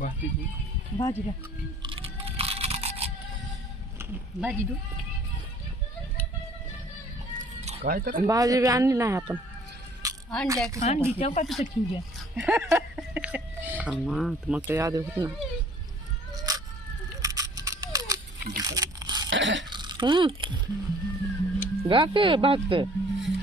भाजी द्या भाजी दू काय तर भाजी बी आणली नाही आपण. अंडी चपाती ठेवू द्या मग ते आधी होत ना. गाते भात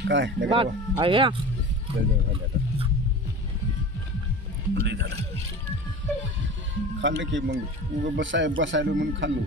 काय भात आया खाल्लं की मग उगं बसायला म्हणून खाल्लो.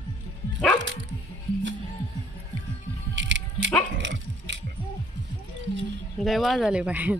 लय वाज आले बाहेर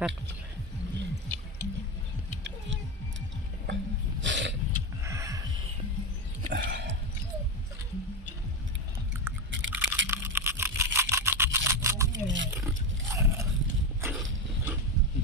टाक.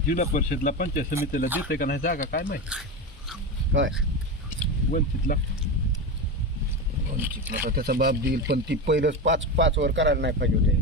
जिल्हा परिषदला पंचायत समितीला देते का नाही जागा काय माहिती. काय वंचितला आता त्याचा बाप देईल पण ती पहिलंच 5 वर करायला नाही पाहिजे होते.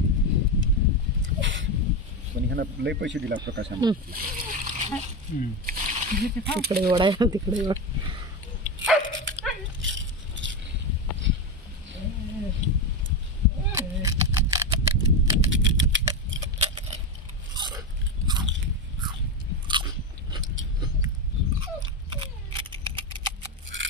पण ह्यानं लय पैसे दिला प्रकाशाने. तिकडे ओढायला तिकडे ओढ.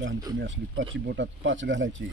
लहानपणी असली 5 बोटात 5 घालायची.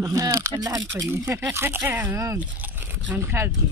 लहानपणी आणि खालची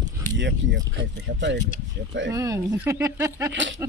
एक खायचं ह्याचा एक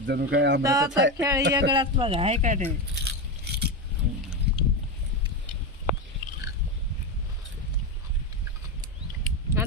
जणू काय आम्हाला खेळ वेगळाच बघा आहे काय नाही.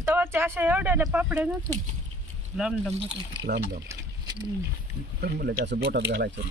तवाच्या अशा एवढ्या पापड्या नव्हत्या लांब लांब होत्या. लांब तर म्हणलं की असं बोटात घालायचं.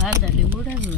काय झाले बुडाले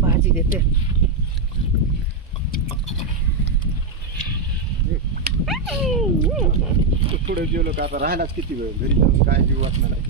भाजी देते. पुढे गेलो का आता राहायलाच किती वेळ घरी जाऊन काय जीव वाटणार आहे.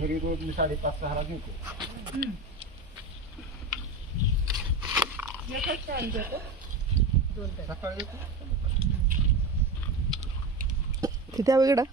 घरी रोज मी 5:30-6 घेतो. सकाळी येतो. तिथे वेगळा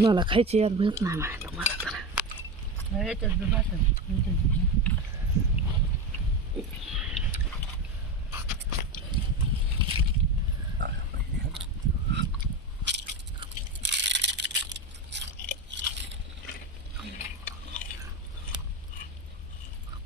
मला खायची याद मिळत नाही मला. तुम्हाला तर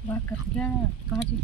भाकर घ्या भाजी.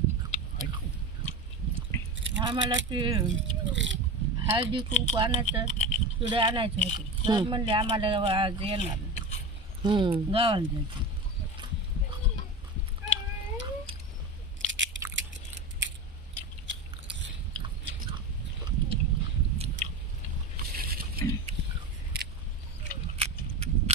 आम्हाला ते हळदी कुंकू आणायचं तुडे आणायचे होते तर म्हणले आम्हाला आज येणार गावाला जायचं.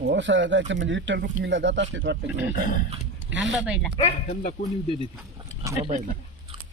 हो सर जायचं म्हणजे विठ्ठल रुक्मिणीला जात असते वाटतं की काय आंबाबाईला त्यांना कोणी उद्या देते. मोबाईलला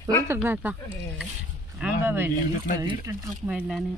नंतर नाही का आंबाबाईला विठ्ठल रुक्माईला नाही.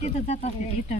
तिथं जात असते इथं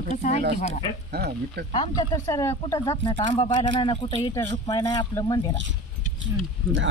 कसं आहे की बघा. हा विठ्ठल आमच्या तर सर कुठं जात नाही आंबाबाईला नाही ना कुठं इथं रुक्माई नाही आपलं मंदिरात.